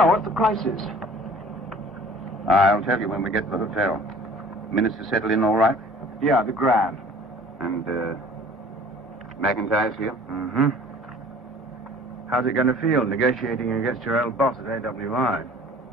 Well, what's the crisis? I'll tell you when we get to the hotel. Minister settled in all right? Yeah, the Grand. And, McIntyre's here? Mm-hmm. How's it going to feel negotiating against your old boss at AWI?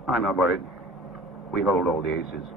I'm not worried. We hold all the aces.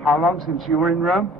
How long since you were in Rome?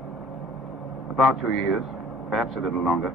About 2 years, perhaps a little longer.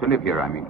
To live here, I mean.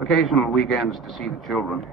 Occasional weekends to see the children.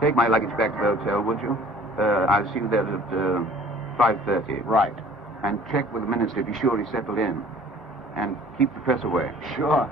Take my luggage back to the hotel, would you? I'll see you there at 5:30. Right. And check with the minister, be sure he's settled in. And keep the press away. Sure.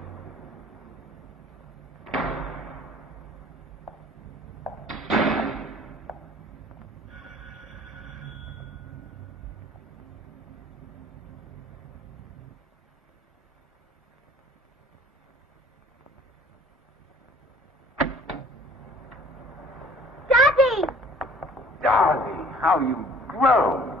Darling, how you've grown.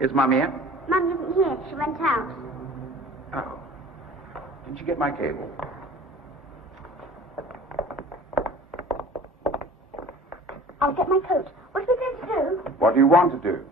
Is Mommy in? Mum isn't here. She went out. Oh. Did you get my cable? I'll get my coat. What are we going to do? What do you want to do?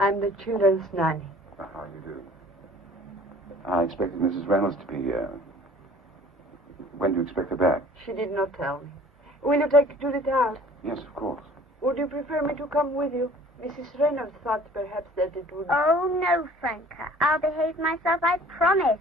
I'm the children's nanny. How do you do? I expected Mrs. Reynolds to be here. When do you expect her back? She did not tell me. Will you take Judith out? Yes, of course. Would you prefer me to come with you? Mrs. Reynolds thought perhaps that it would... Oh, no, Franca. I'll behave myself, I promise.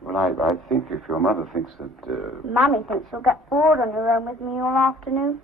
Well, I think if your mother thinks that, Mummy thinks she'll get bored on her own with me all afternoon.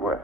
well,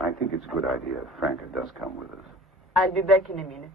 I think it's a good idea if Franca does come with us. I'll be back in a minute.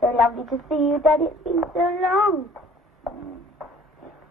So lovely to see you, Daddy. It's been so long.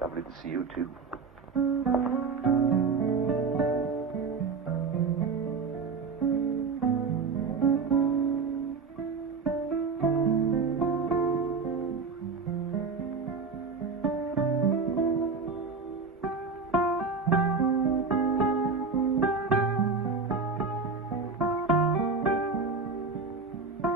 Lovely to see you, too.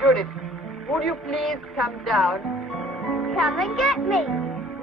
Judith, would you please come down? Come and get me.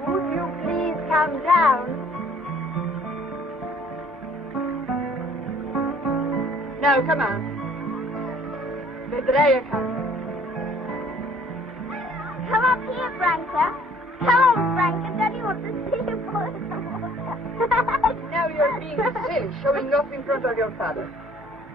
Would you please come down? No, come on. Vedrai come. Come up here, Franca. Come on, Franca. Daddy wants to see you for Now you're being silly, showing off in front of your father.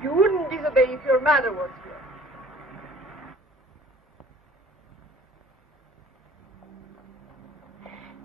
You wouldn't disobey if your mother was here.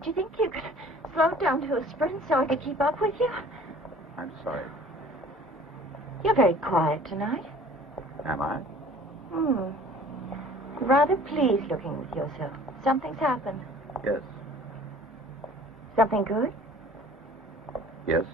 Do you think you could slow down to a sprint so I could keep up with you? I'm sorry. You're very quiet tonight. Am I? Rather pleased looking with yourself. Something's happened. Yes. Something good? Yes.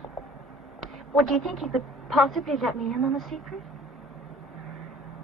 Well, do you think you could possibly let me in on a secret?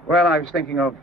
Well, I was thinking of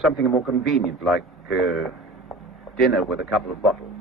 something more convenient, like dinner with a couple of bottles.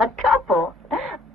A couple?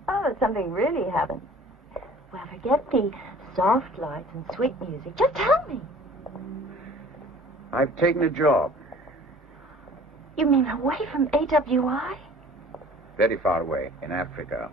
Oh, something really happened. Well, forget the soft lights and sweet music. Just tell me. I've taken a job. You mean away from AWI? Very far away, in Africa.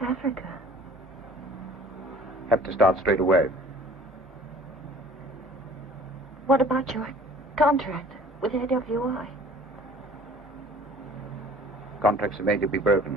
Africa? Have to start straight away. What about your contract with AWI? Contracts are made to be broken.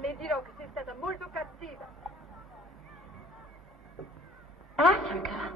Le dirò che sei stata molto cattiva. Africa?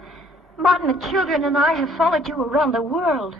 Martin, the children and I have followed you around the world.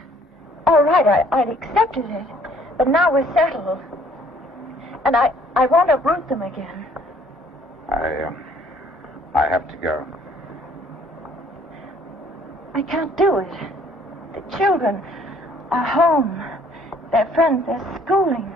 All right, I'd accepted it. But now we're settled. And I won't uproot them again. I have to go. I can't do it. The children are home. Their friends, their schooling.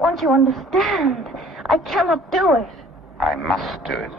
Won't you understand? I cannot do it. I must do it.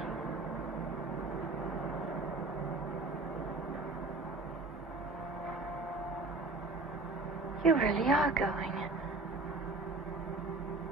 You really are going.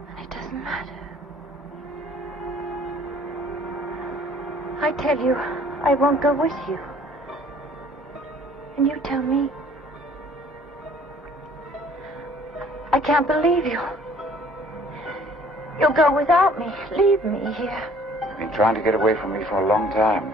And it doesn't matter. I tell you, I won't go with you. And you tell me, I can't believe you. You'll go without me, leave me here. You've been trying to get away from me for a long time.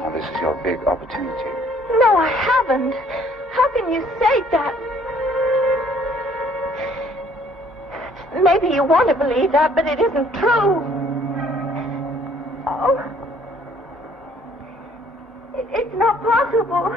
Now this is your big opportunity. No, I haven't. How can you say that? Maybe you want to believe that, but it isn't true. Oh. It's not possible.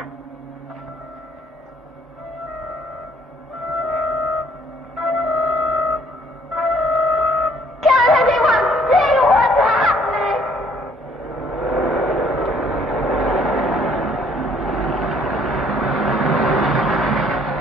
Can't anyone see what's happening?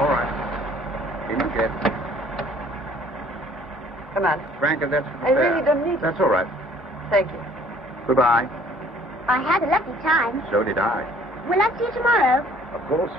All right. In you get. Come on. Franca, that's I really don't need it. That's all right. Thank you. Goodbye. I had a lucky time. So did I. Will I see you tomorrow? Of course,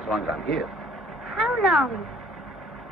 as long as I'm here. How long?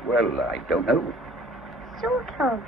Well, I don't know. Sort of.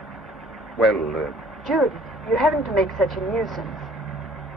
Well, Judith, you haven't to make such a nuisance.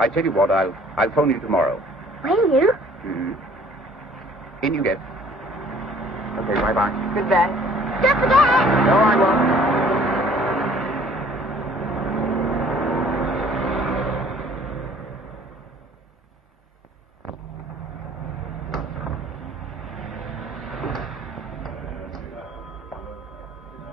I tell you what, I'll phone you tomorrow. Will you? In you get. Okay, bye-bye. Goodbye. Don't forget! No, I won't.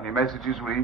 Any messages, Wee?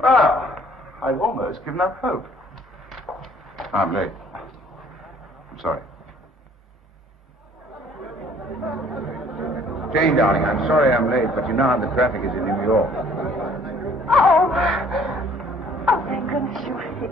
Well, I've almost given up hope. I'm late. I'm sorry. Jane, darling, I'm sorry I'm late, but you know how the traffic is in New York. Oh, thank goodness you're here.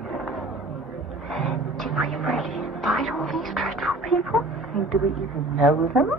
Did we really invite all these dreadful people? I mean, do we even know them?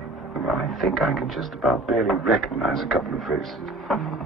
Well, I think I can just about barely recognize a couple of faces.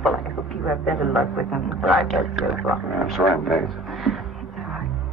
Well, I hope you have better luck with them than I got so far. I'm sorry I'm late.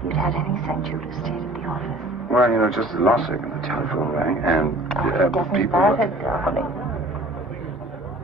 You'd had any St. Judas stayed at the office? Well, you know, just the last second the telephone rang, and It doesn't people... matter, darling.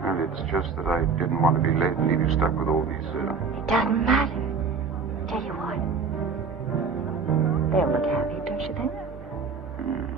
Well, it's just that I didn't want to be late and leave you stuck with all these... It doesn't matter. Tell you what. They'll look happy, don't you think?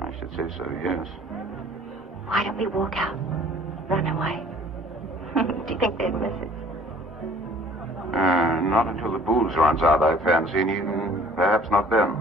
I should say so, yes. Why don't we walk out? Run away. Do you think they'd miss us? Not until the booze runs out, I fancy, and even perhaps not then.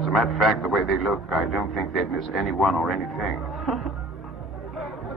As a matter of fact, the way they look, I don't think they'd miss anyone or anything.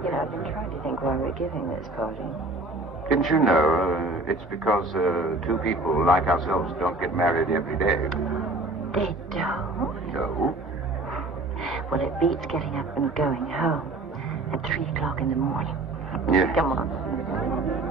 You know, I've been trying to think why we're giving this party. Didn't you know? It's because two people like ourselves don't get married every day. They don't? No. Well, it beats getting up and going home at 3 o'clock in the morning. Yeah. Come on.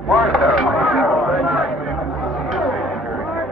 Martha!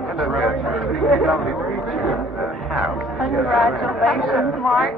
Hello, lovely to meet you. How? Congratulations, Mark.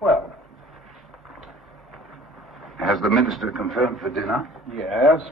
Well. Has the minister confirmed for dinner? Yes.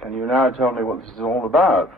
Can you now tell me what this is all about?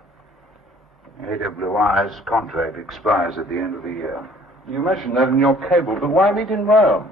AWI's contract expires at the end of the year. You mentioned that in your cable, but why meet in Rome?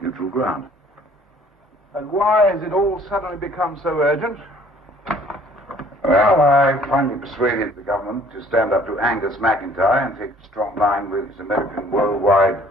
Neutral ground. And why has it all suddenly become so urgent? Well, I finally persuaded the government to stand up to Angus McIntyre and take a strong line with his American worldwide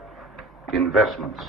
investments.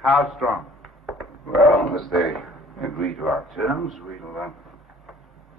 How strong? Well, unless they agree to our terms, we'll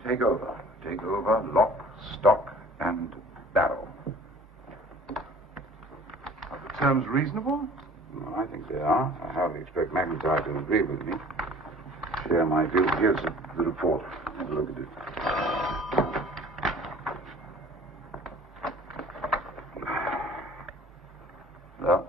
take over. Take over, lock, stock, and barrel. Are the terms reasonable? Well, I think they are. I hardly expect McIntyre to agree with me. Share my view. Here's the report. Have a look at it. Hello?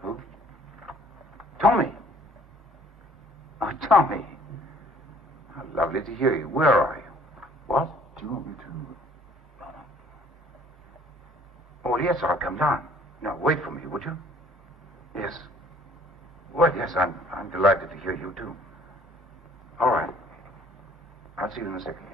Who? Tommy! Oh, Tommy. How lovely to hear you. Where are you? What? Do you want me to? Oh, yes, I'll come down. No, wait for me, would you? Yes. Well, yes, I'm delighted to hear you, too. All right. I'll see you in a second.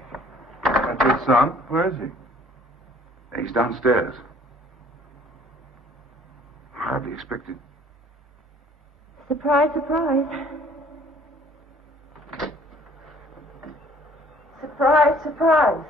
That's your son? Where is he? He's downstairs. Hardly expected. Surprise, surprise. Surprise, surprise.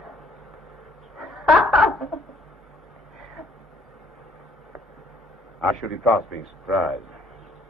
I should have passed being surprised.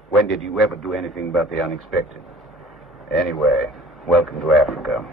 When did you ever do anything but the unexpected? Anyway, welcome to Africa.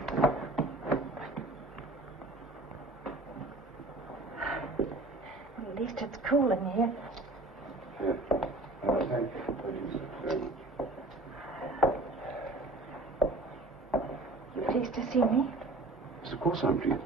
At least it's cool in here. Thank you very much. You pleased to see me? Yes, of course I'm pleased.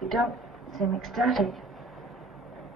You don't seem ecstatic.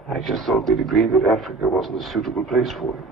I just thought we'd agreed that Africa wasn't a suitable place for you.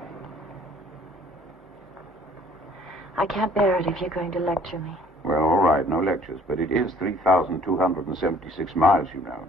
I can't bear it if you're going to lecture me. Well, all right, no lectures, but it is 3,276 miles, you know.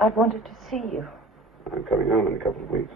I've wanted to see you. I'm coming home in a couple of weeks.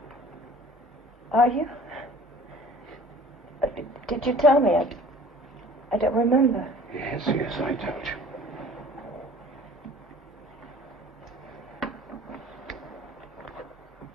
Are you? Did you tell me? I don't remember. Yes, I told you.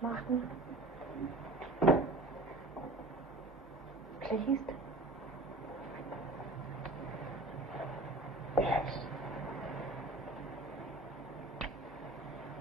Martin? Pleased? Yes.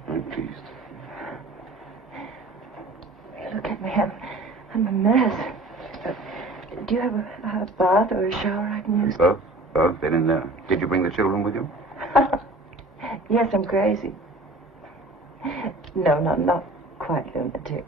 I'm pleased. Look at me. I'm a mess. Do you have a bath or a shower I can use? Both? Both? Then in there. Did you bring the children with you? Yes, I'm crazy. No, not quite lunatic.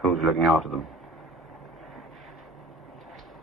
Who's looking after them?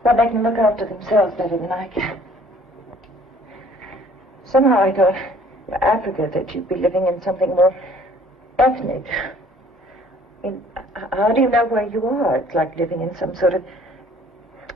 But they can look after themselves better than I can. Somehow I thought, Africa, that you'd be living in something more ethnic. I mean, how do you know where you are? It's like living in some sort of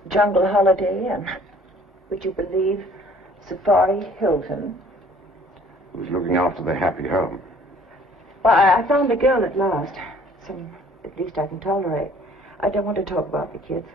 jungle holiday inn. Would you believe Safari Hilton? Who's looking after the happy home? Well, I found a girl at last. at least I can tolerate. I don't want to talk about the kids.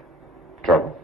Trouble?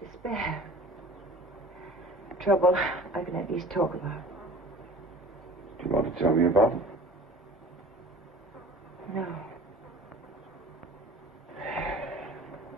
Despair. Trouble I can at least talk about. Do you want to tell me about it? No.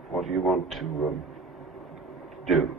What do you want to, do?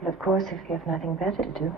Well, of course, if you have nothing better to do.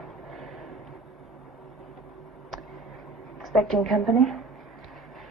Expecting company?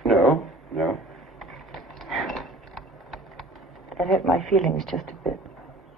No. That hurt my feelings just a bit.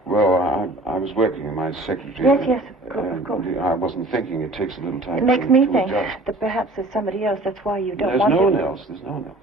Well, I was working in my secretary. Yes, of course. I wasn't thinking. It takes a little time. It makes me think adjust. that perhaps there's somebody else. That's why you don't There's want no to... one else. There's no one else.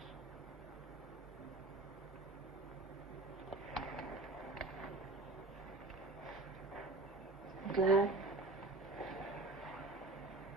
I'm glad.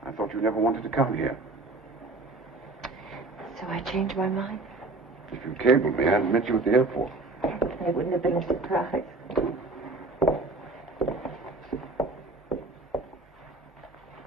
I thought you never wanted to come here. So I changed my mind. If you cabled me, I'd met you at the airport. It wouldn't have been a surprise.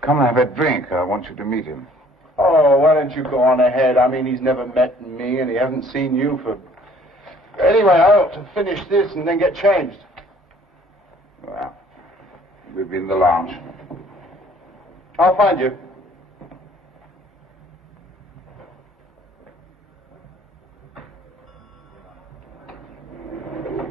Come and have a drink. I want you to meet him. Oh, why don't you go on ahead? I mean, he's never met me, and he hasn't seen you for... Anyway, I ought to finish this and then get changed. Well, we'll be in the lounge. I'll find you.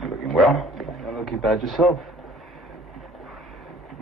You're looking well. Not looking bad yourself.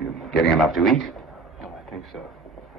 You getting enough to eat? Oh, I think so.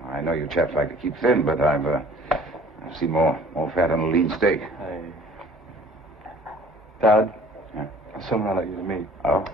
I know you chaps like to keep thin, but I've seen more fat on a lean steak. Hey. Dad? Yeah? There's someone I'd like you to meet. Oh?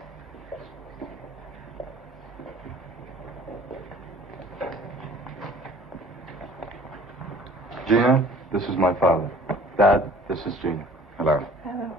Gina, this is my father. Dad, this is Gina. Hello. Hello.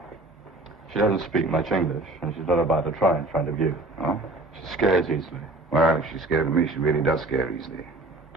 She doesn't speak much English, and she's not about to try in front of you. Oh? She scares easily. Well, if she's scared of me, she really does scare easily.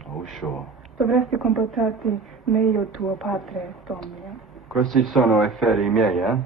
Oh, sure. Dovresti comportarti meglio tuo padre, Tommy. Questi sono affari miei, eh?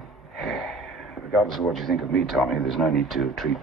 Regardless of what you think of me, Tommy, there's no need to treat...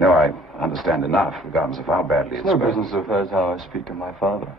I understand enough, regardless of how badly It's it's... no business of hers how I speak to my father.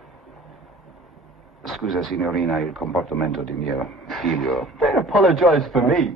Scusa, signorina, il comportamento di mio figlio. Don't apologize for me.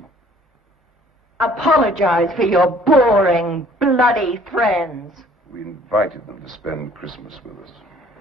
Apologize for your boring, bloody friends. We invited them to spend Christmas with us.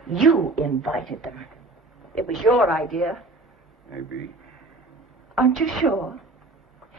You invited them. It was your idea. Maybe. Aren't you sure?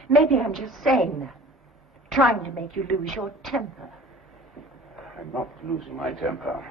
Maybe I'm just saying that. Trying to make you lose your temper. I'm not losing my temper.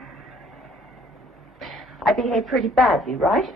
I behaved pretty badly, right?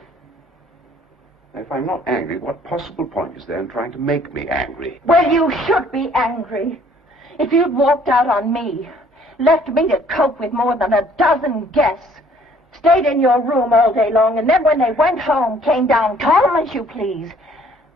If I'm not angry, what possible point is there in trying to make me angry? Well, you should be angry. If you'd walked out on me, left me to cope with more than a dozen guests, stayed in your room all day long, and then when they went home, came down calm as you please.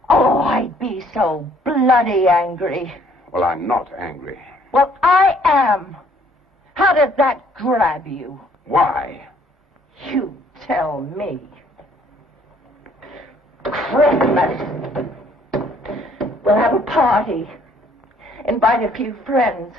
Oh, I'd be so bloody angry. Well, I'm not angry. Well, I am. How does that grab you? Why? You tell me. Christmas. We'll have a party. Invite a few friends.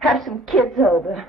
Have some kids over.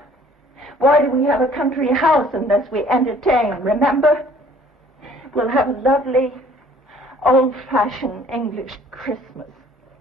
Why do we have a country house unless we entertain, remember? We'll have a lovely, old-fashioned English Christmas.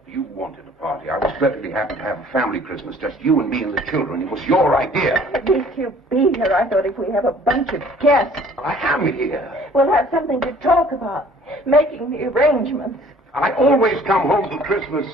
You wanted a party. I was perfectly happy to have a family Christmas, just you and me and the children. It was your idea. At least you'll be here. I thought if we have a bunch of guests, I am here. we'll have something to talk about. Making the arrangements. I always come home for Christmas.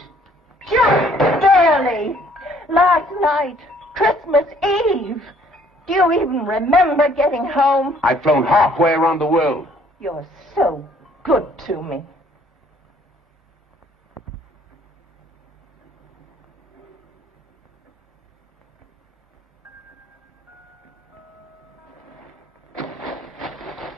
Just barely. Last night, Christmas Eve. Do you even remember getting home? I've flown halfway around the world. You're so good to me.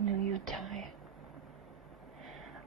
know you're tired.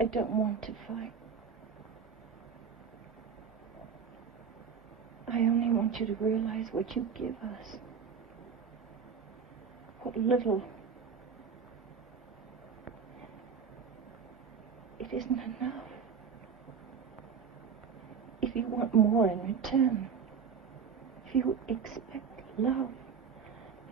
I don't want to fight. I only want you to realize what you give us. What little. It isn't enough. If you want more in return, if you expect love,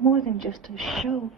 more than just a show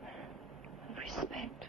of respect,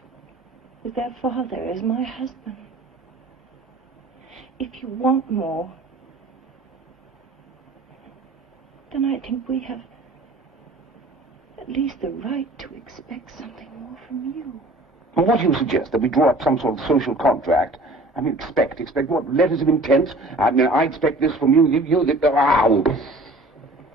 as their father, as my husband, if you want more, then I think we have at least the right to expect something more from you. Well, what do you suggest? That we draw up some sort of social contract? I mean, expect what? Letters of intent? I mean, I expect this from you, ow!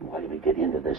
Why did we get into this?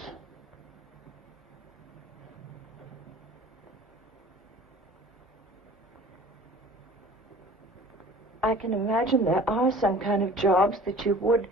I can imagine there are some kind of jobs that you would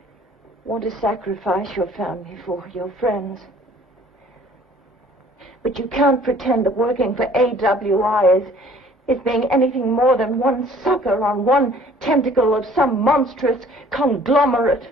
want to sacrifice your family for, your friends. But you can't pretend that working for AWI is being anything more than one sucker on one tentacle of some monstrous conglomerate.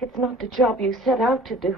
It's not the job you set out to do.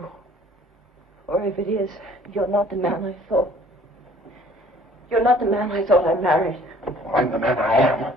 Or if it is, you're not the man I thought. You're not the man I thought I married. I'm the man I am.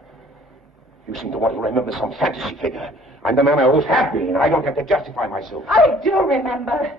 You seem to want to remember some fantasy figure. I'm the man I always have been. I don't have to justify myself. I do remember.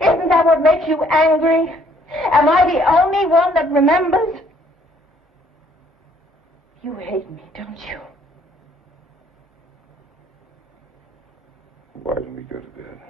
Isn't that what makes you angry? Am I the only one that remembers? You hate me, don't you? Why don't we go to bed?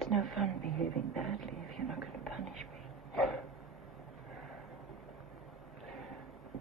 It's no fun behaving badly if you're not going to punish me.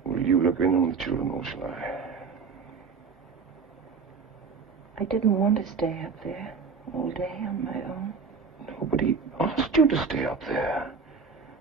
Will you look in on the children, or shall I? I didn't want to stay up there all day on my own. Nobody asked you to stay up there.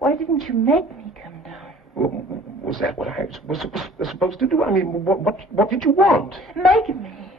Why didn't you make me come down? Well, was that what I was supposed to do? I mean, what did you want? Make me.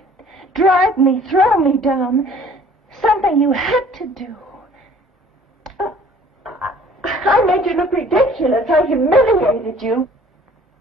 Drive me, throw me down. Something you had to do. I made you look ridiculous. I humiliated you.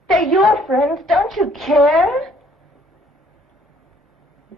They're your friends. Don't you care?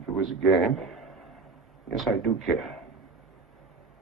If it was a game, yes, I do care.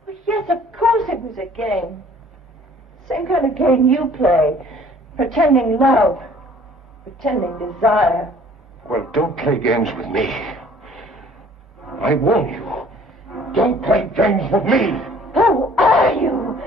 Well, yes, of course it was a game. Same kind of game you play. Pretending love. Pretending desire. Well, don't play games with me. I warn you. Don't play games with me. Who are you?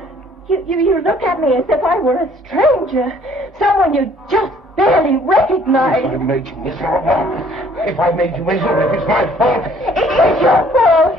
You look at me as if I were a stranger. Someone you just barely recognize. If I made you miserable. If I made you miserable, if it's my fault. It is your fault.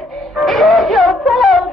It is your fault.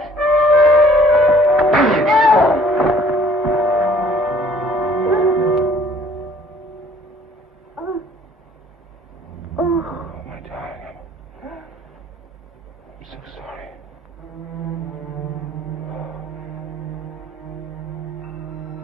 Oh, my darling. I'm so sorry.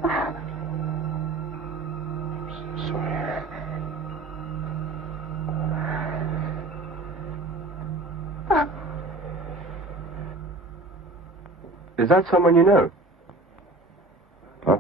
I'm so sorry. Is that someone you know? Huh?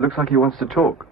Looks like he wants to talk.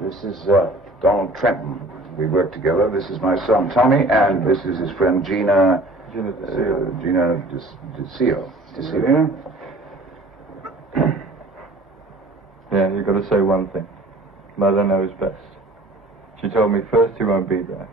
This is Donald Trenton. We work together. This is my son, Tommy, and this is his friend, Gina... Gina DeCio. Gina DeCio. Yeah, you've got to say one thing. Mother knows best. She told me first he won't be there.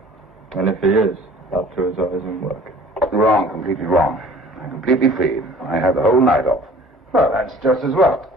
And if he is, up to his eyes in work. Wrong, completely wrong. I'm completely free. I have the whole night off. Well, that's just as well.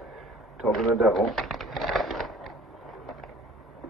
Talk to the devil.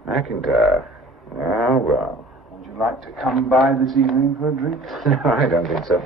McIntyre. Well. Would you like to come by this evening for a drink? No, I don't think so.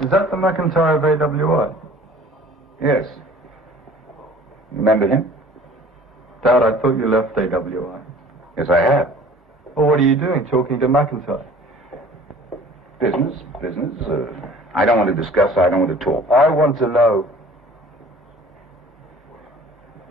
Is that the McIntyre of AWI? Yes. Remember him? Dad, I thought you left AWI. Yes, I have. Well, what are you doing, talking to McIntyre? Business. I don't want to discuss, I don't want to talk. I want to know.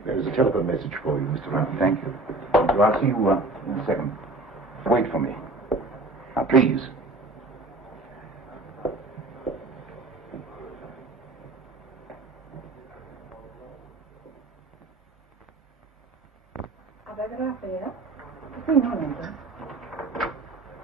There is a telephone message for you, Mr. Burton. Thank you. I'll see you in a second. Wait for me. Now, please.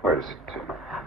Where is it?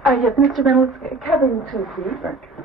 Yes, Mr. Reynolds, cabin 2, please. Thank you.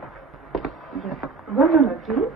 Yes. 1 minute, please.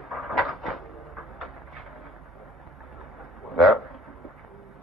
There?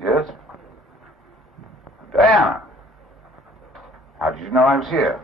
Yes? Diana! How did you know I was here?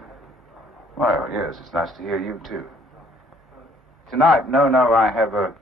Well, yes, it's nice to hear you, too. Tonight? No, I have a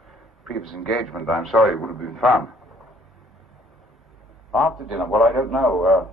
previous engagement. I'm sorry, it would have been fun. After dinner? Well, I don't know.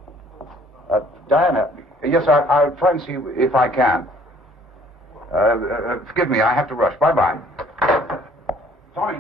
Diana, yes, I'll try and see if I can. Forgive me, I have to rush. Bye-bye. Tommy.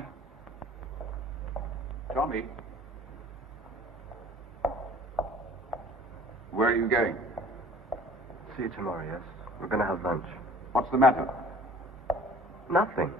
Tommy. Where are you going? See you tomorrow, yes? We're going to have lunch. What's the matter? Nothing.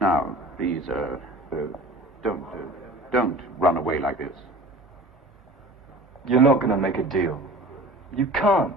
Now, please, don't run away like this. You're not going to make a deal. You can't.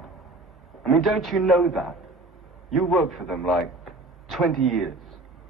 I mean, don't you know that? You worked for them like 20 years.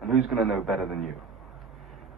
And who's going to know better than you?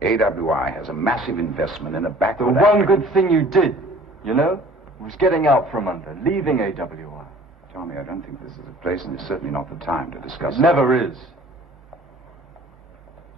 AWI has a massive investment in a backward... The one good thing you did, you know, was getting out from under, leaving AWI. Tommy, I don't think this is the place, and it's certainly not the time to discuss it. Never is.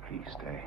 Please stay.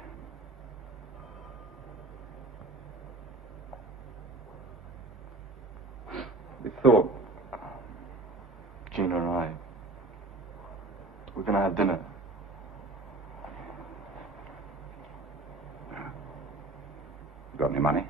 We thought, Gina and I, we're going to have dinner. Got any money?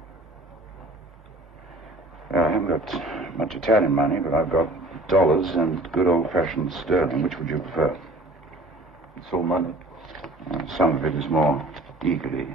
Well, I haven't got much Italian money, but I've got dollars and good old-fashioned sterling. Which would you prefer? It's all money. Some of it is more eagerly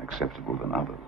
acceptable than others.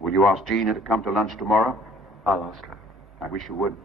Will you ask Gina to come to lunch tomorrow? I'll ask her. I wish you would.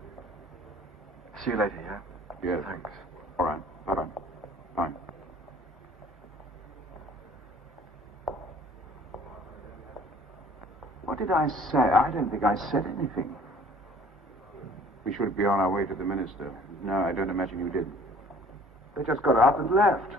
See you later, yeah? Yes. Thanks. All right. Bye-bye. Bye. What did I say? I don't think I said anything. We should be on our way to the minister. No, I don't imagine you did. They just got up and left.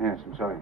Yes, I'm sorry.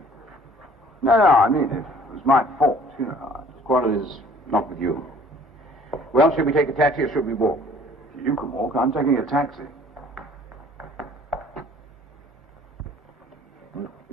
No, I mean, it was my fault. You know, this quarrel is not with you. Well, should we take a taxi or should we walk? You can walk. I'm taking a taxi.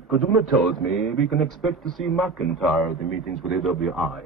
Kaduna tells me we can expect to see McIntyre at the meetings with AWI.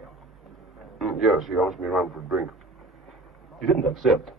Yes, he asked me around for a drink. You didn't accept?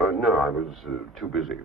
No, I was too busy.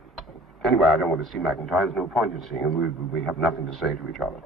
Anyway, I don't want to see McIntyre. There's no point in seeing him. We have nothing to say to each other.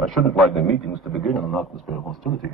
I shouldn't like the meetings to begin in an atmosphere of hostility.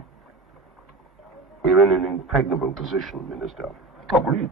We're in an impregnable position, Minister. Agreed.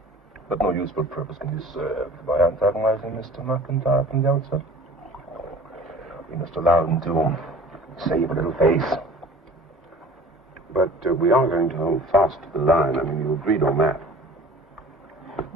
But no useful purpose can be served by antagonizing Mr. McIntyre from the outset. We must allow him to save a little face. But we are going to hold fast to the line. I mean, you agreed on that.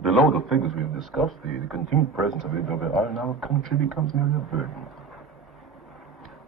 Below the figures we've discussed, the continued presence of AWI in our country becomes merely a burden.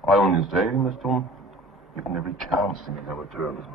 I only say, Mr. given every chance to meet our terms.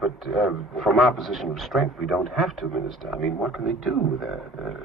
But from our position of strength, we don't have to, Minister. I mean, what can they do?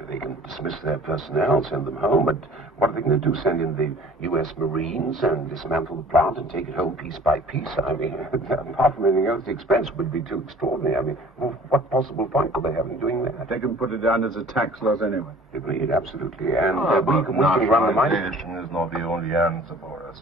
They can dismiss their personnel, send them home, but what are they going to do? Send in the U.S. Marines and dismantle the plant and take it home piece by piece? I mean, apart from anything else, the expense would be too extraordinary. I mean, what possible point could they have in doing that? They can put it down as a tax loss anyway. Agreed, absolutely. And we can run the money. Nationalization is not the only answer for us.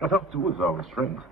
That too is our strength.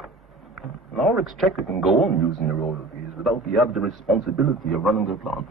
And our exchequer can go on using the royalties without the added responsibility of running the plant.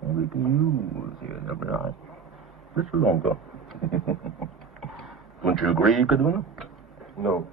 And we can use the AWI a little longer. Don't you agree, Kaduna? No.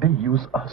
They use us.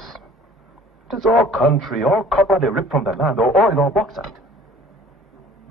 It is our country, our copper they rip from the land, or oil, or bauxite.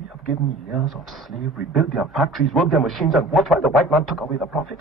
We have given years of slavery, built their factories, worked their machines, and watched while the white man took away the profit.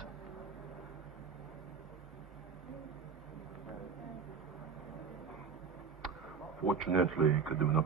Fortunately, Kaduna,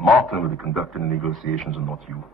Martin will be conducting the negotiations and not you.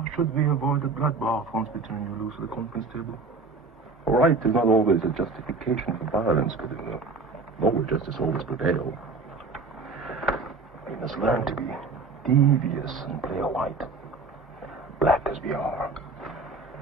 How should we avoid a bloodbath once we turn you loose at the conference table? Right is not always a justification for violence, good enough. Nor will justice always prevail. We must learn to be devious and play a white. Black as we are.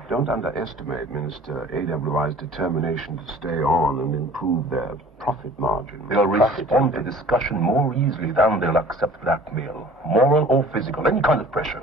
Don't underestimate Minister AWI's determination to stay on and improve their profit margin. They'll respond to discussion more easily than they'll accept blackmail, moral or physical, any kind of pressure.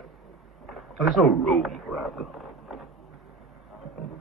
Now, there's no room for anger.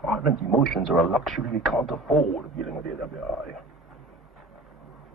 Violent emotions are a luxury we can't afford dealing with the AWI.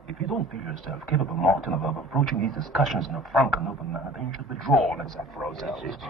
If you don't feel yourself capable, Martin, of approaching these discussions in a frank and open manner, then you should withdraw and accept for ourselves. It's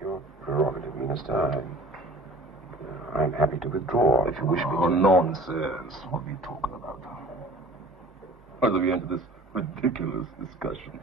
your prerogative, Minister. I'm happy to withdraw if you wish me to. Oh, nonsense. What are you talking about? How do we enter this ridiculous discussion?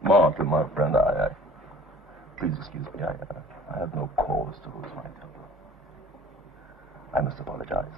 Martin, my friend, please excuse me. I have no cause to lose my temper. I must apologize.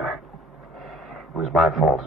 It was my fault.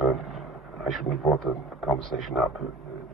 I shouldn't have brought the conversation up.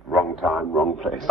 Wrong time, wrong place.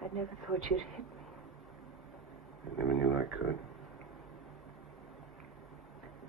I never thought you'd hit me. I never knew I could.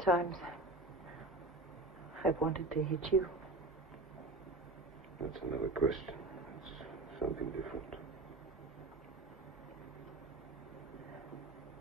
Times I've wanted to hit you. That's another question. It's something different.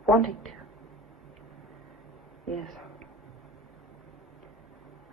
Wanting to? Yes.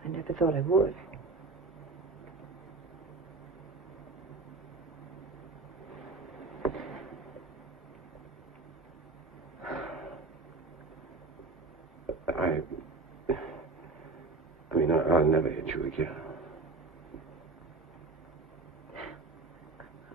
I never thought I would. I'll never hit you again.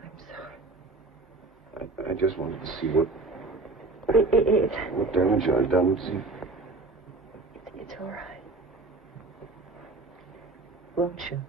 I'm sorry. I just wanted to see what It what damage I've done. See, it's all right. Won't you?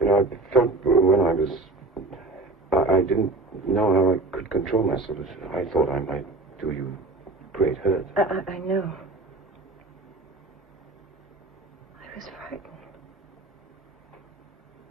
You know, I felt when I was... I didn't know how I could control myself. I thought I might do you great hurt. I know. I was frightened.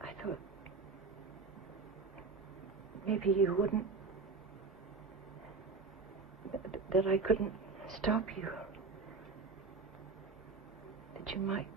I thought maybe you wouldn't... that I couldn't stop you. That you might...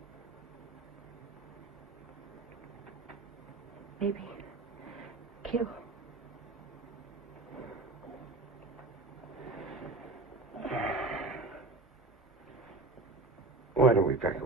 maybe kill. Why don't we pack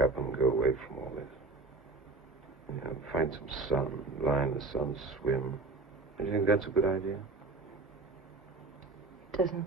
up and go away from all this? You know, find some sun, lie in the sun, swim. Do you think that's a good idea? It doesn't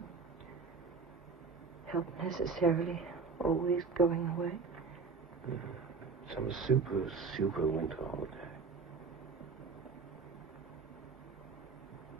help necessarily always going away. Some super winter holiday.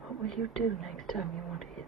What will you do next time you want to hit me?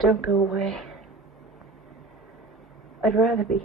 Don't go away. I'd rather be,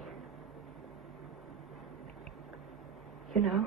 you know,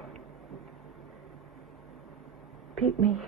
beat me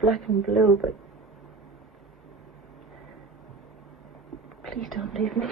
black and blue, but please don't leave me.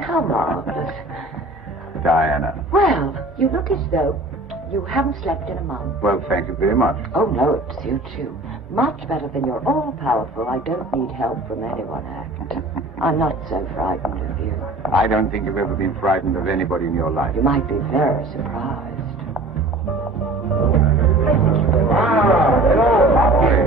How marvelous. Diana. Well, you look as though You haven't slept in a month. Well, thank you very much. Oh, no, it suits you. Much better than you're all-powerful. I don't need help from anyone act. I'm not so frightened of you. I don't think you've ever been frightened of anybody in your life. You might be very surprised.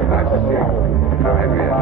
Nice to see you.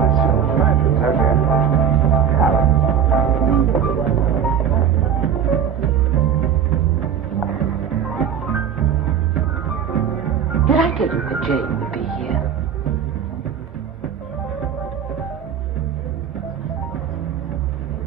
Did I tell you that Jane would be here?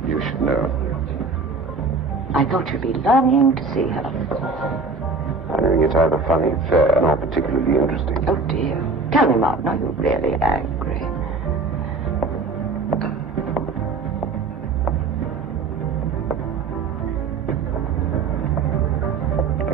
You should know. I thought you'd be longing to see her. I think it's either funny, fair, nor particularly interesting. Oh, dear. Tell me, Martin, are you really angry?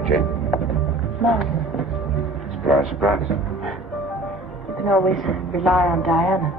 Okay. Martin, Surprise, surprise. you can always rely on Diana.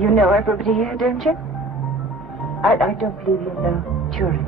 You know everybody here, don't you? I don't believe you know Turing.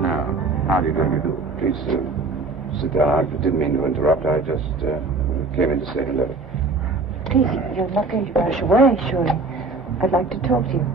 No. How do you do? Please, sit down. I didn't mean to interrupt. I just came in to say hello. Please, you're not going to rush away, surely. I'd like to talk to you.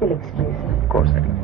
You'll excuse me. Of course, thank you.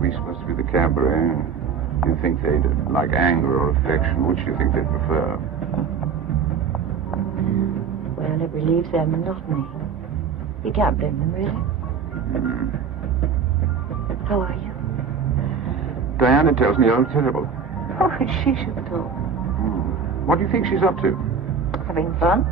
We supposed to be the cabaret. Do you think they'd like anger or affection? Which do you think they'd prefer? Well, it relieves their monotony. You can't blame them, really. How are you? Diana tells me you're terrible. Oh, she should talk. What do you think she's up to? Having fun?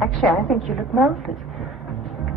Actually, I think you look marvelous.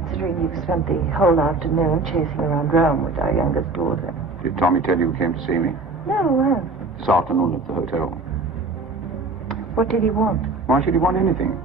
Considering you've spent the whole afternoon chasing around Rome with our youngest daughter. Did Tommy tell you he came to see me? No, well, This afternoon at the hotel. what did he want? Why should he want anything?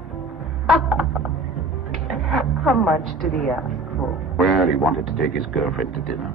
How much did he ask for? Well, he wanted to take his girlfriend to dinner.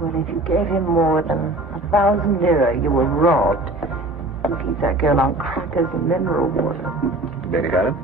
Well, if you gave him more than 1,000 lira, you were robbed. You keep that girl on crackers and mineral water. Very good.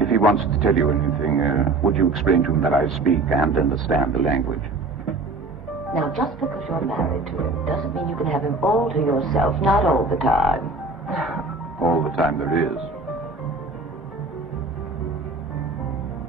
If he wants to tell you anything, would you explain to him that I speak and understand the language? Now, just because you're married to him doesn't mean you can have him all to yourself, not all the time. All the time there is.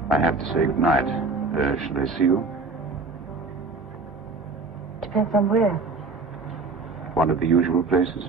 I have to say goodnight. Shall I see you? Depends on where. One of the usual places?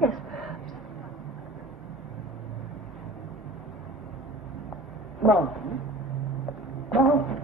Yes, perhaps. Martin? Martin?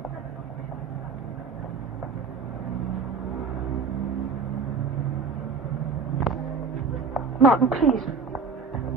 Martin, please.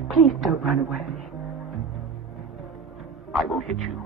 Please don't run away. I won't hit you.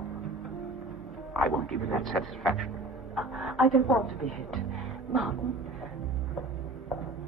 I won't give you that satisfaction. I don't want to be hit. Martin.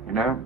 You know,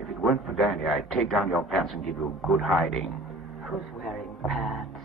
if it weren't for Danny, I'd take down your pants and give you a good hiding. Who's wearing pants?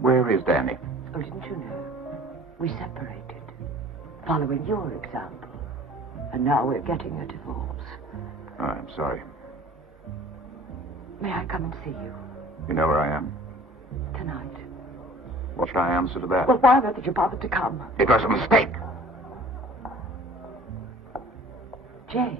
Where is Danny? Oh, didn't you know? We separated, following your example. And now we're getting a divorce. Oh, I'm sorry. May I come and see you? You know where I am? Tonight. What should I answer to that? Well, why not did you bother to come? It was a mistake. Jane.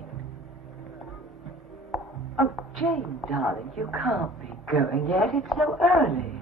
Oh, Jane, darling, you can't be going yet. It's so early.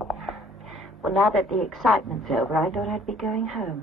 Well, now that the excitement's over, I thought I'd be going home.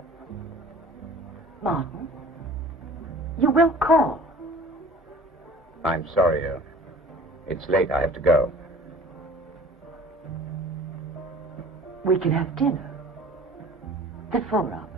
Martin, you will call. I'm sorry, it's late. I have to go. We can have dinner. The four of us.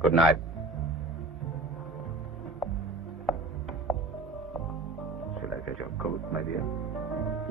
Good night. Shall I get your coat, my dear?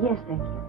Yes, thank you.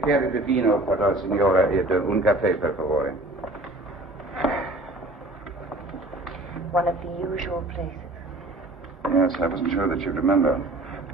bicchiere di vino per la signora ed un caffè, per favore. One of the usual places. Yes, I wasn't sure that you'd remember.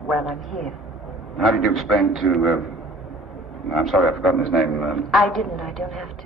Well, I'm here. How did you explain to, I'm sorry, I've forgotten his name. I didn't. I don't have to.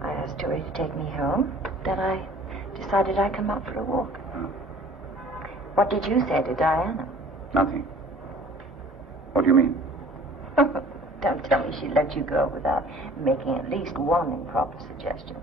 I asked Tori to take me home. Then I decided I'd come out for a walk. Oh. What did you say to Diana? Nothing. What do you mean? Don't tell me she let you go without making at least one improper suggestion.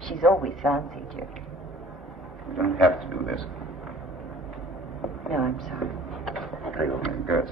She's always fancied you. You don't have to do this. No, I'm sorry. Okay, okay, good.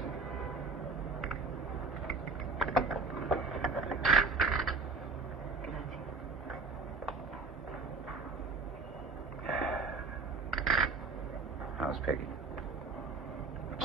How's Peggy?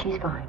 She's fine.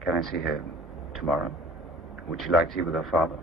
Can I see her tomorrow? Would she like to see with her father?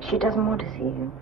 She doesn't want to see you.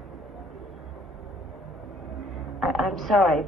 I'm sorry,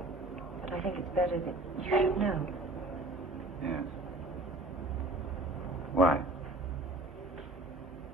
but I think it's better that you should know. Yes. Why?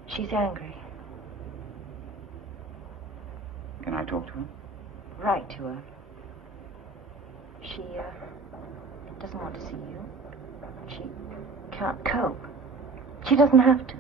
She's angry. Can I talk to her? Write to her. She, doesn't want to see you. She can't cope. She doesn't have to.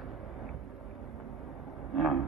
No.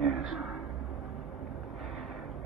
Yes.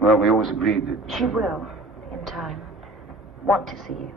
Well, we always agreed that... She will, in time, want to see you.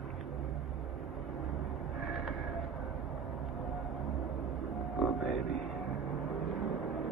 Poor baby.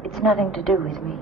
It's nothing to do with me.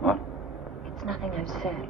What? It's nothing I've said.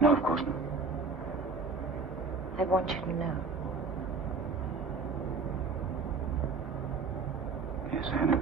No, of course not. I want you to know. Yes, I know.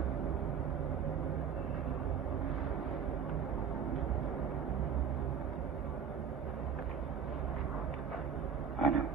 I know.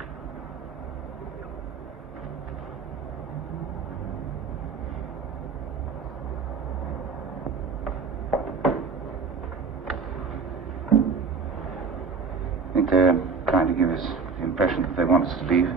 I think they're trying to give us the impression that they want us to leave.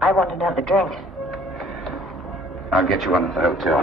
I want another drink. I'll get you one at the hotel.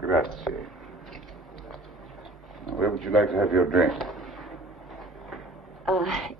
Grazie. Where would you like to have your drink?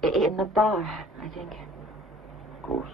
In the bar, I think. Of course.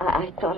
I thought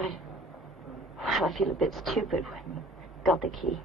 Well, I feel a bit stupid when you got the key.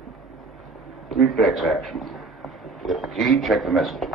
Reflex action. Get the key, check the messages.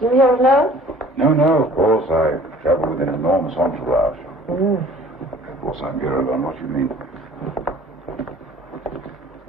You here alone? No, of course. I travel with an enormous entourage. Of course I'm here alone. What do you mean?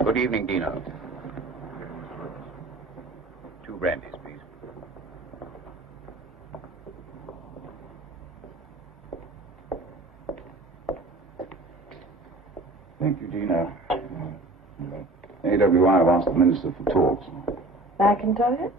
Good evening, Dino. 2 brandies, please. Thank you, Dino. AWI wants the Minister for talks. McIntyre?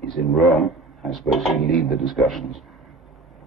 He's in Rome. I suppose he'll lead the discussions.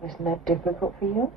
Isn't that difficult for you?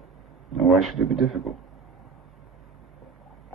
Now, why should it be difficult?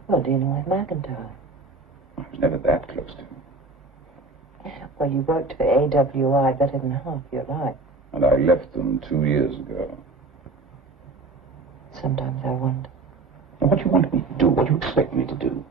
Well, dealing with McIntyre. I was never that close to him. Well, you worked for AWI better than half your life. And I left them 2 years ago. Sometimes I wonder. Now, what do you want me to do? What do you expect me to do?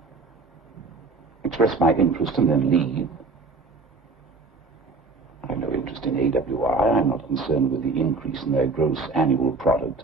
Express my interest and then leave? I have no interest in AWI. I'm not concerned with the increase in their gross annual product.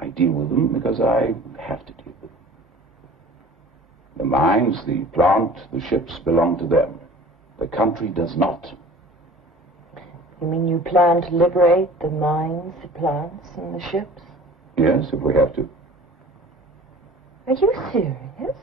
I deal with them because I have to deal with them. The mines, the plant, the ships belong to them. The country does not. You mean you plan to liberate the mines, the plants, and the ships? Yes, if we have to. Are you serious?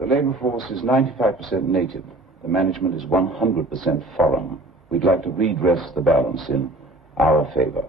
The labor force is 95% native. The management is 100% foreign. We'd like to redress the balance in our favor.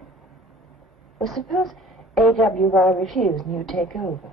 Well, suppose AWI refuse and you take over.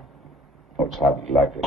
Oh, it's hardly likely.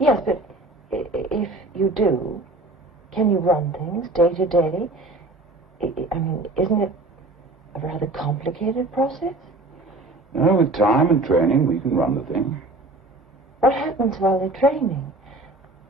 Yes, but if you do, can you run things day to day? I mean, isn't it a rather complicated process? No, with time and training, we can run the thing. What happens while they're training?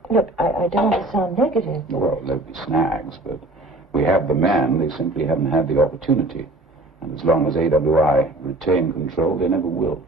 Look, I don't want to sound negative. Well, there'll be snags, but we have the men. They simply haven't had the opportunity. And as long as AWI retain control, they never will.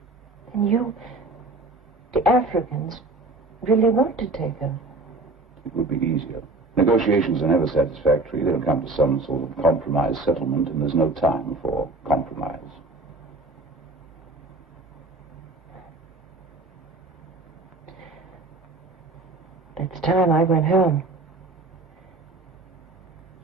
And you, the Africans, really want to take her? It would be easier. Negotiations are never satisfactory. They'll come to some sort of compromise settlement, and there's no time for compromise. It's time I went home.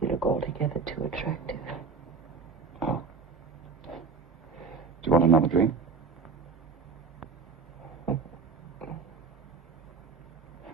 You look altogether too attractive. Oh. Do you want another drink? All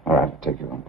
right, I'll take you home.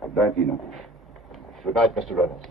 Good night, Dino. Good night, Mr. Reynolds.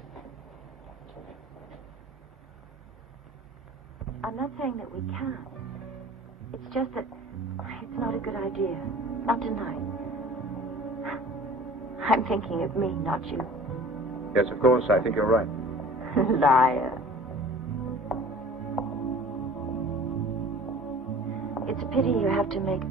I'm not saying that we can't. It's just that it's not a good idea. Not tonight. I'm thinking of me, not you. Yes, of course. I think you're right. Liar. It's a pity you have to make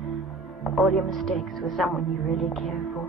all your mistakes with someone you really care for.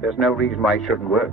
There's no reason why it shouldn't work.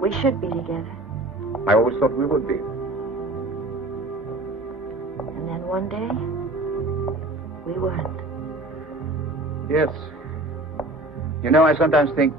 We should be together. I always thought we would be. And then one day, we weren't. Yes. You know, I sometimes think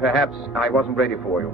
perhaps I wasn't ready for you.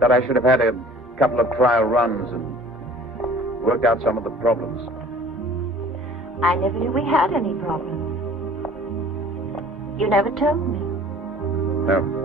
That I should have had a couple of trial runs and worked out some of the problems. I never knew we had any problems. You never told me. No.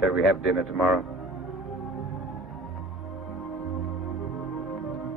Shall we have dinner tomorrow?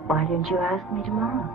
Why didn't you ask me tomorrow?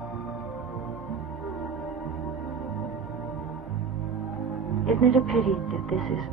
Isn't it a pity that this is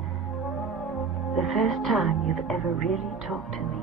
the first time you've ever really talked to me?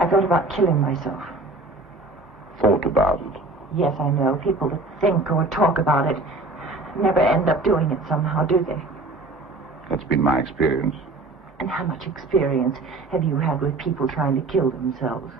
I thought about killing myself. Thought about it? Yes, I know. People that think or talk about it never end up doing it somehow, do they? That's been my experience. And how much experience have you had with people trying to kill themselves?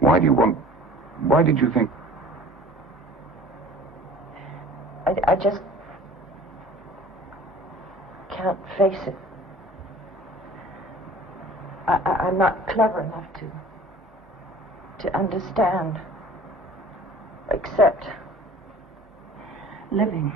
Why did you think... I just can't face it. I'm not clever enough to understand, accept living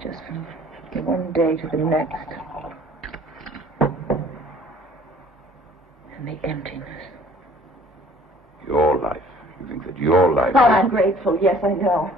just from one day to the next, and the emptiness. Your life. You think that your life... Oh, I'm grateful. Yes, I know.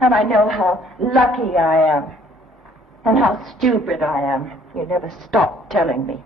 And I know how lucky I am. And how stupid I am. You never stop telling me.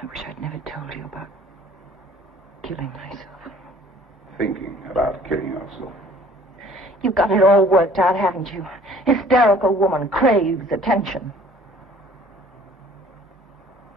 I wish I'd never told you about killing myself. Thinking about killing yourself. You've got it all worked out, haven't you? Hysterical woman craves attention.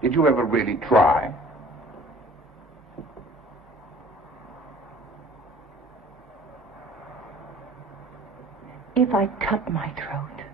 Did you ever really try? If I cut my throat,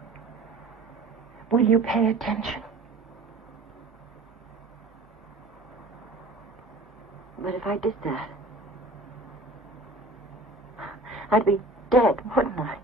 will you pay attention? But if I did that, I'd be dead, wouldn't I?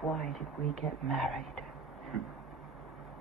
Why did we get married?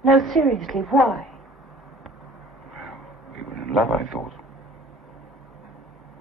No, seriously, why? We were in love, I thought.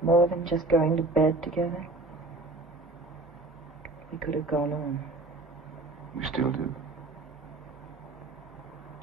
More than just going to bed together? We could have gone on. We still do.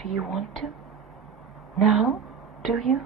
Do you want to? Now? Do you?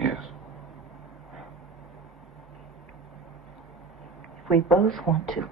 Yes. If we both want to.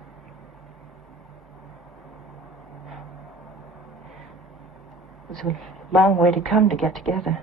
It was a long way to come to get together.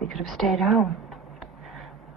We could have stayed home.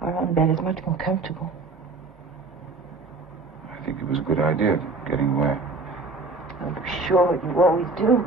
Our own bed is much more comfortable. I think it was a good idea, getting away. Oh, sure, you always do.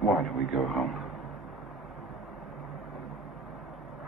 Why do we go home?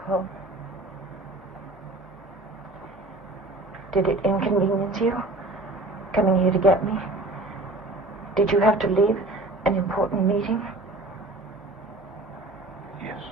Home? Did it inconvenience you, coming here to get me? Did you have to leave an important meeting? Yes.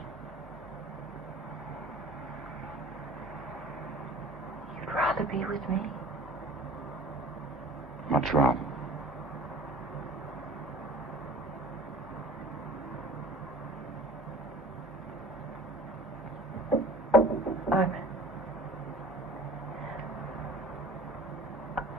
You'd rather be with me? Much rather.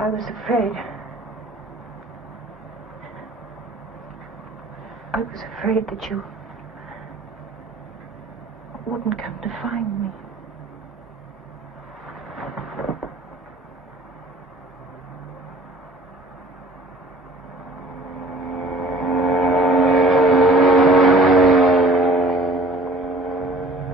I was afraid. I was afraid that you wouldn't come to find me.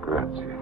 Grazie.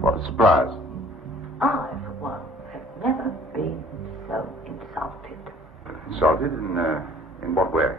What a surprise. I, for one, have never been so insulted. Insulted? In what way?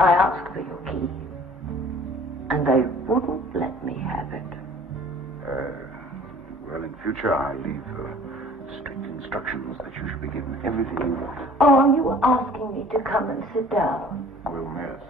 I asked for your key, and they wouldn't let me have it. Well, in future, I leave strict instructions that you should be given everything you want. Oh, you were asking me to come and sit down. Well, miss.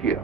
Here.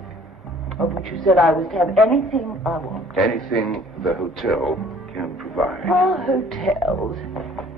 Oh, but you said I was to have anything I want. Anything the hotel can provide. Oh, hotels.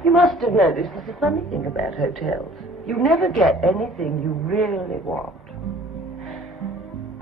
You must have noticed there's a funny thing about hotels. You never get anything you really want.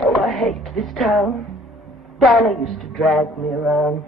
Oh, I hate this town. Danny used to drag me around.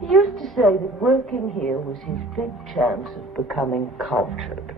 He used to say that working here was his big chance of becoming cultured.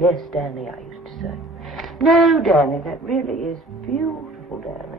Yes, Danny, I used to say. No, Danny, that really is beautiful, Danny.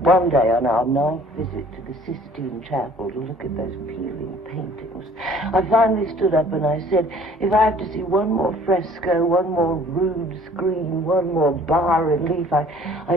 One day on our 9th visit to the Sistine Chapel to look at those peeling paintings, I finally stood up and I said, if I have to see one more fresco, one more rude screen, one more bas-relief, I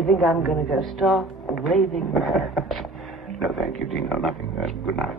think I'm going to go stark raving mad. No, thank you, Dino. Nothing. Good night.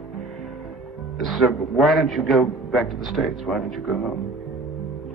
So, why don't you go back to the States? Why don't you go home?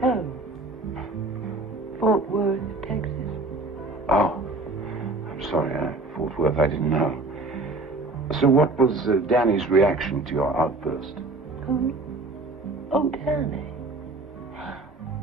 Home? Fort Worth, Texas. Oh, I'm sorry. Fort Worth, I didn't know. So what was Danny's reaction to your outburst? Oh, Danny.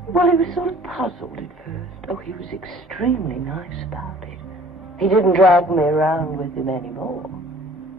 Well, he was sort of puzzled at first. Oh, he was extremely nice about it. He didn't drag me around with him anymore.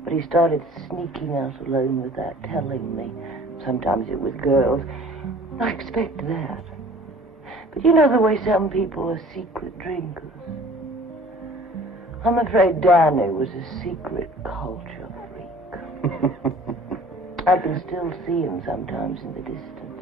But he started sneaking out alone without telling me. Sometimes it was girls. I expect that. But you know the way some people are secret drinkers. I'm afraid Danny was a secret culture freak. I can still see him sometimes in the distance,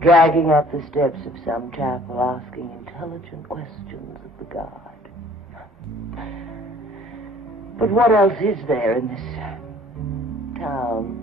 dragging up the steps of some chapel, asking intelligent questions of the guard. But what else is there in this town?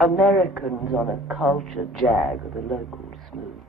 Americans on a culture jag are the local smoothies.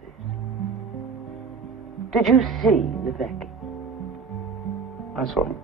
Did you see the Becky? I saw him.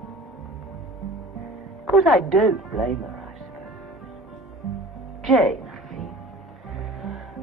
Of course, I don't blame her, I suppose. Jane, I mean.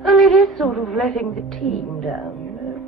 Only it is sort of letting the team down, you know.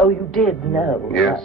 Oh, you did know? Yes,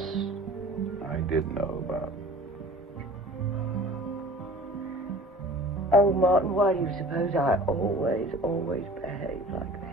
I did know about. Oh, Martin, why do you suppose I always behave like this?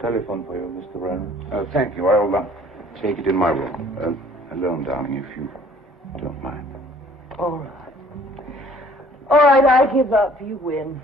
Telephone for you, Mr. Reynolds. Thank you. I'll take it in my room. Alone, darling, if you don't mind. All right. All right, I give up. You win.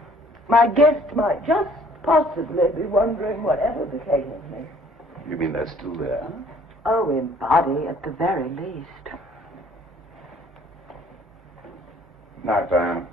My guest might just possibly be wondering whatever became of me. You mean they're still there? Oh, in body at the very least. Now, Diane.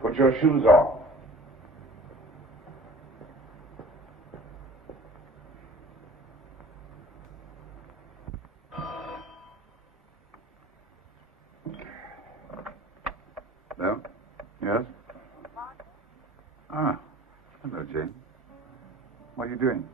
Put your shoes on. Hello? Yes? Ah, hello, Jane. What are you doing?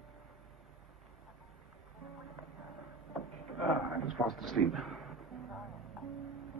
I was fast asleep.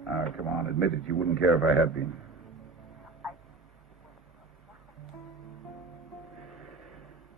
Come on, admit it. You wouldn't care if I had been.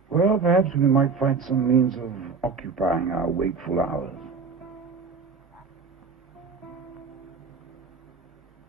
Well, perhaps we might find some means of occupying our wakeful hours.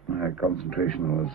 My concentration was,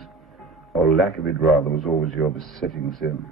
or lack of it rather, was always your besetting sin.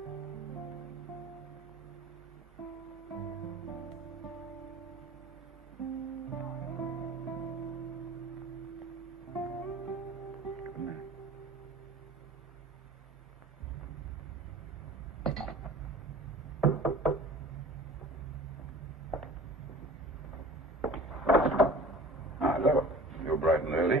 Hello. You're bright and early.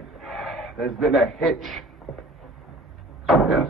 There's been a hitch. Yes?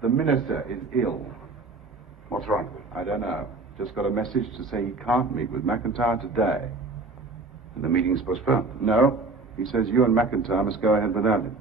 The minister is ill. What's wrong with him? I don't know. Just got a message to say he can't meet with McIntyre today. And the meeting's postponed? No. He says you and McIntyre must go ahead without him.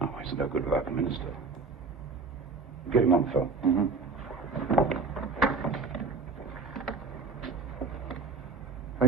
Oh, it's no good without the minister. Get him on the phone. Mm-hmm.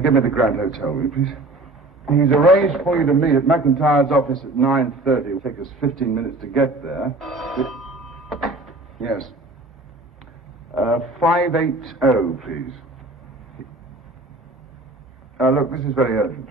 Give me the Grand Hotel, will you, please? He's arranged for you to meet at McIntyre's office at 9:30. It'll take us 15 minutes to get there. Yes. 580, please. Look, this is very urgent.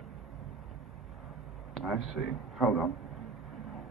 I see. Hold on.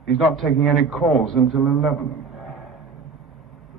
He's not taking any calls until 11.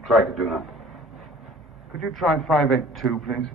Try to do now. Could you try 582, please?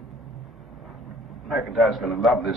McIntyre's going to love this.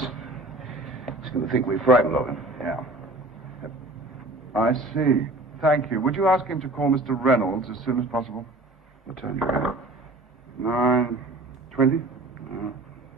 He's going to think we're frightened of him. Yeah. I see. Thank you. Would you ask him to call Mr. Reynolds as soon as possible? What time do you have? 9:20?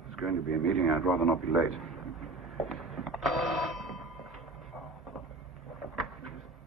It's going to be a meeting. I'd rather not be late.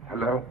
Hello?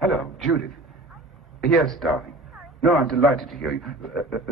Hello, Judith. Yes, darling. No, I'm delighted to hear you.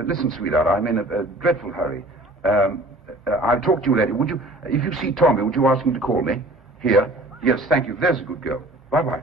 Listen, sweetheart, I'm in a dreadful hurry. I'll talk to you later. Would you, if you see Tommy, would you ask him to call me? Here? Yes, thank you. There's a good girl. Bye-bye.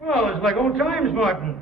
Well, it's like old times, Martin.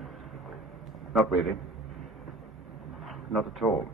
Not really. Not at all.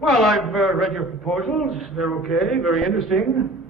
Well, I've read your proposals. They're okay, very interesting.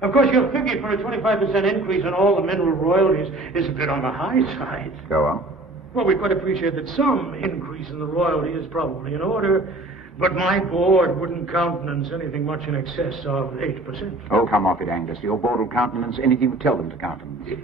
Of course, your figure for a 25% increase on all the mineral royalties is a bit on the high side. Go on. Well, we quite appreciate that some increase in the royalty is probably in order, but my board wouldn't countenance anything much in excess of 8%. Oh, come off it, Angus. Your board will countenance anything you tell them to countenance.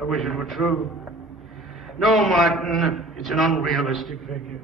I wish it were true. No, Martin, it's an unrealistic figure.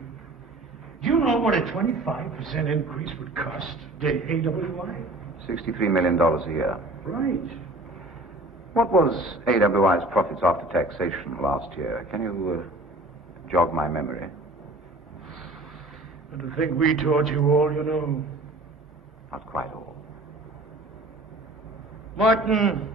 Do you know what a 25% increase would cost the AWI? $63 million a year. Right. What was AWI's profits after taxation last year? Can you jog my memory? And to think we taught you all you know. Not quite all. Martin,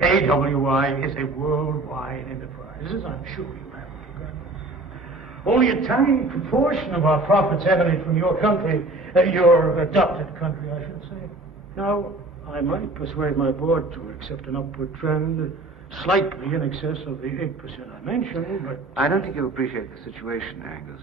AWI is a worldwide enterprise, as I'm sure you haven't forgotten. Only a tiny proportion of our profits emanate from your country, your adopted country, I should say. Now, I might persuade my board to accept an upward trend slightly in excess of the 8% I mentioned, but... I don't think you appreciate the situation, Angus.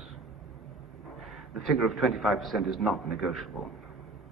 The figure of 25% is not negotiable.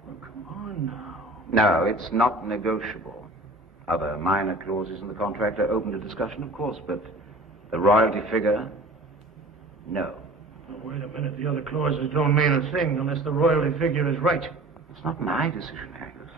Well, come on now. No, it's not negotiable. Other minor clauses in the contract are open to discussion, of course, but The royalty figure? No. Now, wait a minute. The other clauses don't mean a thing unless the royalty figure is right. It's not my decision, Angus.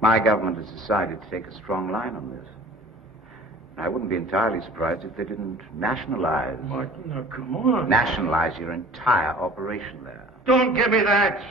My government has decided to take a strong line on this. I wouldn't be entirely surprised if they didn't nationalize. Martin, now come on. Nationalize your entire operation there. Don't give me that.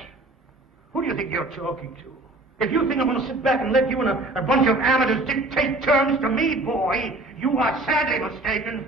Who do you think you're talking to? If you think I'm going to sit back and let you and a bunch of amateurs dictate terms to me, boy, you are sadly mistaken.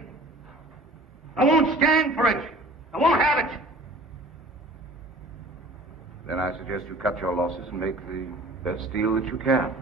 I won't stand for it. I won't have it. Then I suggest you cut your losses and make the best deal that you can.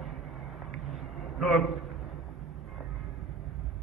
Look,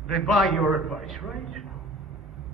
they buy your advice, right?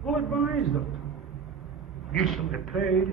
Well, advise them. You still get paid.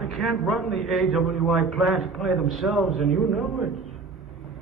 They can't run the AWI plant by themselves, and you know it.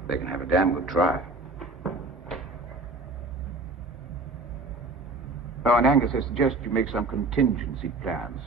They can have a damn good try. Oh, and Angus, I suggest you make some contingency plans.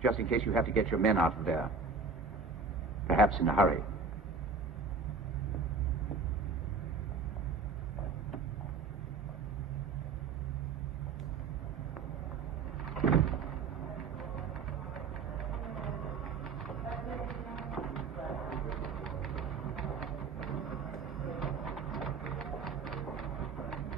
Just in case you have to get your men out of there. Perhaps in a hurry.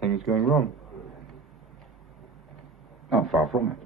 Things going wrong? Oh, far from it.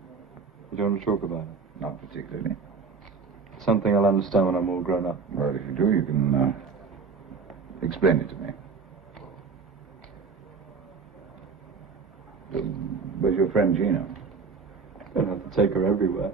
You don't want to talk about it? Not particularly. Something I'll understand when I'm all grown up. Well, if you do, you can explain it to me. Where's your friend Gina? Don't have to take her everywhere.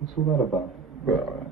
What's all that about? Well,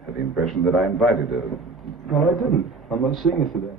I had the impression that I invited her. No, I didn't. I'm not seeing her today.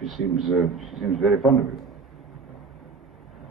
She seems very fond of you.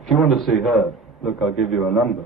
If you want to see her, look, I'll give you a number.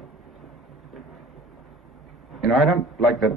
You know, I don't like that.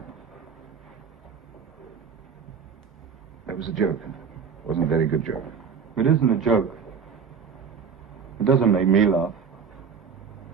That was a joke. It wasn't a very good joke. It isn't a joke. It doesn't make me laugh.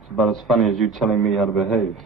It's about as funny as you telling me how to behave.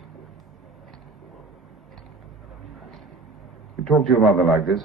You talk to your mother like this?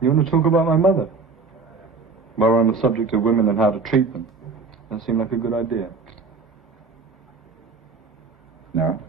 You want to talk about my mother? While we're on the subject of women and how to treat them. That seemed like a good idea. No?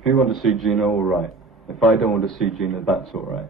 If you want to see Gina, all right. If I don't want to see Gina, that's all right.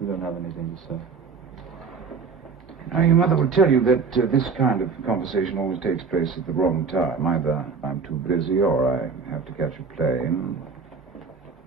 We don't have anything to say. Now, your mother will tell you that this kind of conversation always takes place at the wrong time. Either I'm too busy or I have to catch a plane.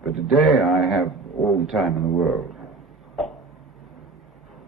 But today I have all the time in the world.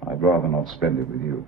I'd rather not spend it with you.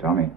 Tommy.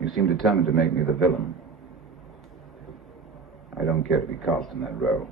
You seem determined to make me the villain. I don't care to be cast in that role.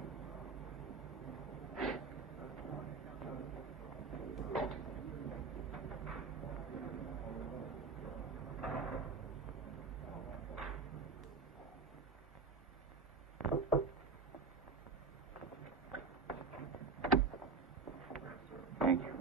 Thank you.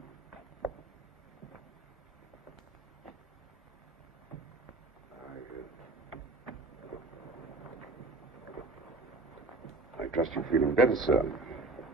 I trust you're feeling better, sir.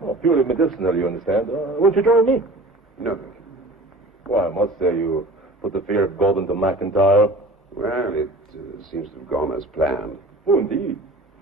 Oh, purely medicinal, you understand. Won't you join me? No. Well, I must say you put the fear of God into McIntyre. Well, it seems to have gone as planned. Oh, indeed.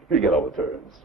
We get our terms.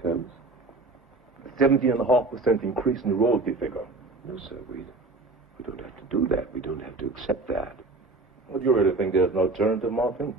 Terms? 70.5% increase in the royalty figure. No, sir, we don't have to do that. We don't have to accept that. Well, do you really think there's an alternative, Martin?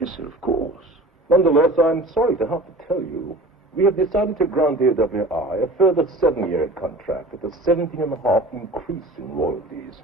Yes, sir, of course. Nonetheless, I'm sorry to have to tell you, we have decided to grant AWI a further 7-year contract at a 17.5% increase in royalties.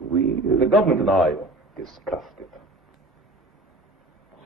The government and I discussed it.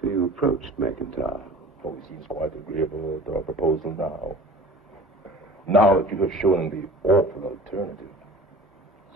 So you approached McIntyre? Oh, he seems quite agreeable to our proposal now. Now that you have shown him the awful alternative.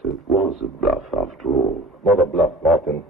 So it was a bluff after all? Not a bluff, Martin.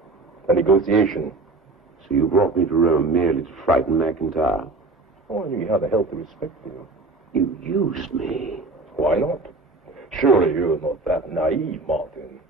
A negotiation. So you brought me to Rome merely to frighten McIntyre? Oh, I knew you had a healthy respect for you. You used me. Why not? Surely you're not that naive, Martin.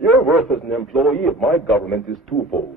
Your worth as an employee of my government is twofold.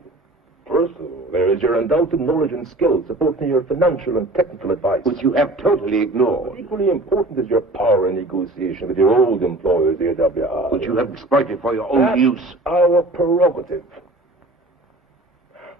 First of all, there is your undoubted knowledge and skill supporting your financial and technical advice. Which you have totally ignored. But equally important is your power in negotiation with your old employers, the AWI. Which you have exploited for your own use. That's our prerogative.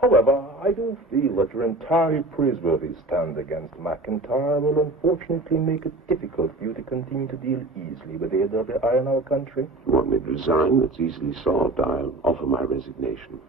However, I do feel that your entirely praiseworthy stand against McIntyre will unfortunately make it difficult for you to continue to deal easily with the AWI in our country. You want me to resign? That's easily solved. I'll offer my resignation.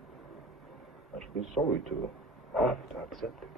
I should be sorry to have to accept it.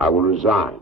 I will resign.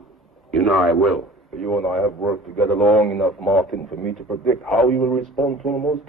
You know I will. You and I have worked together long enough, Martin, for me to predict how you will respond to almost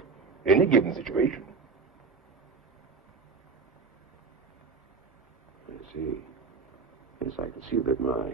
any given situation. I see. Yes, I can see that my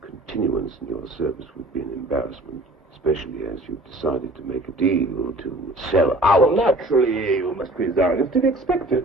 continuance in your service would be an embarrassment, especially as you've decided to make a deal to sell out. Well, naturally, you must resign. It's to be expected.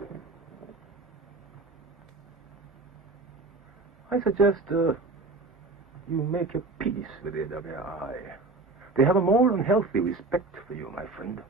I suggest you make a peace with the AWI. They have a more than healthy respect for you, my friend.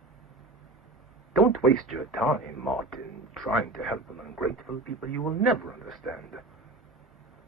Don't waste your time, Martin, trying to help an ungrateful people you will never understand,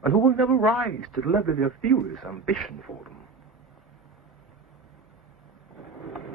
and who will never rise to the level of your furious ambition for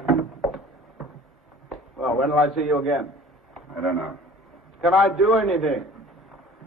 them. Well, when will I see you again? I don't know. Can I do anything?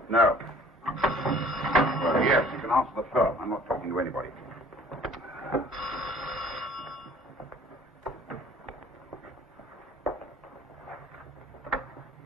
No. Well, yes, you can answer the phone. I'm not talking to anybody.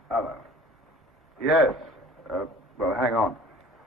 Hello. Yes. Well, hang on.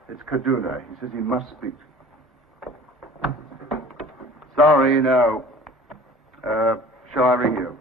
It's Kaduna. He says he must speak. Sorry, no. Shall I ring you?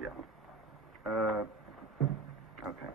Yeah. Okay.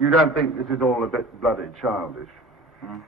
You don't think this is all a bit bloody childish? Hmm?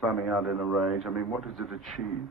Slamming out in a rage. I mean, what does it achieve?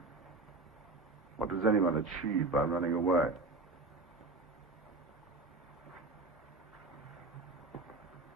What does anyone achieve by running away?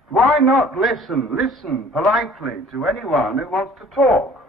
Why not listen politely to anyone who wants to talk?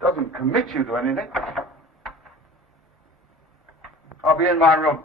Doesn't commit you to anything. I'll be in my room.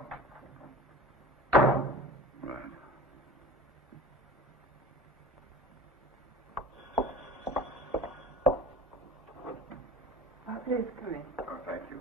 Please come in. Oh, thank you.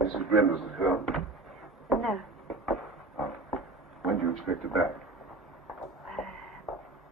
Mrs. Reynolds at home? No. Oh. When do you expect her back?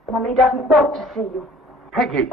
Mummy doesn't want to see you. Peggy!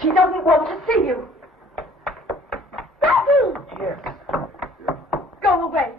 She doesn't want to see you. Daddy! Yes. Go away.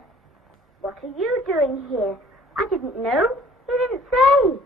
What are you doing here? I didn't know. You didn't say.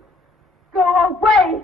Go away.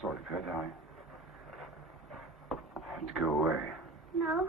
Sorry, Pet. I had to go away. No.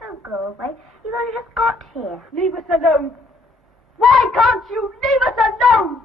Don't go away. You've only just got here. Leave us alone. Why can't you leave us alone?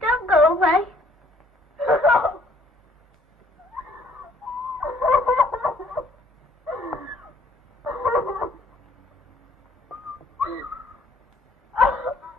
Don't go away.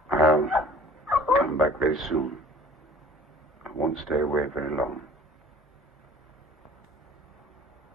I'll come back very soon. I won't stay away very long.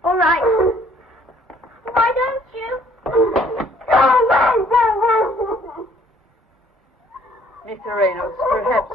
All right. Why don't you? Mr. Reynolds, perhaps.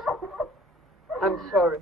I'm sorry.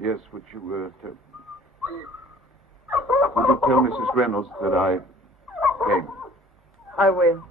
Yes, would you tell Mrs. Reynolds that I came? I will.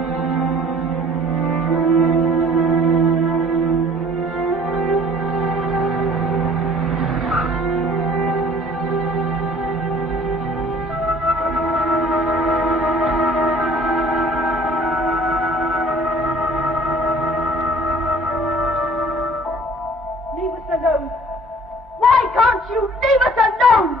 won't you? Leave us alone!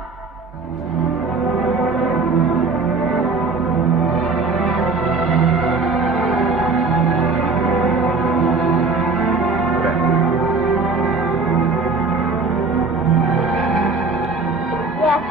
Yes.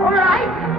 All right.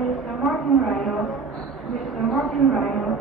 Mr. Martin Reynolds, Mr. Martin Reynolds,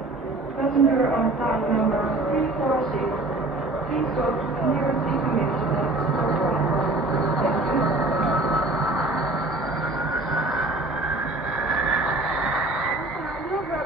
passenger on flight number 346. Please go to the nearest information desk for transport. Thank you.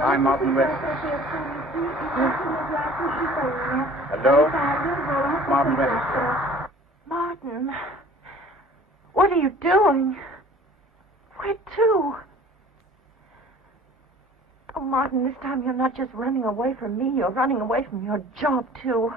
I'm Martin Reynolds. Hello? Martin Reynolds. Martin, what are you doing? Where to? Oh, Martin, this time you're not just running away from me, you're running away from your job, too.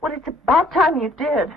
Well, it's about time you did.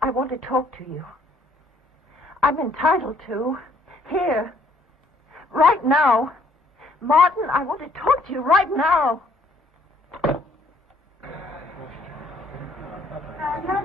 I want to talk to you. I'm entitled to. Here. Right now. Martin, I want to talk to you right now.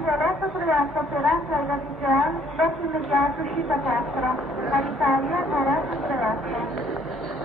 Diretto sull'asta operata e la immediato uscita a destra. All'Italia, diretto sull'asta.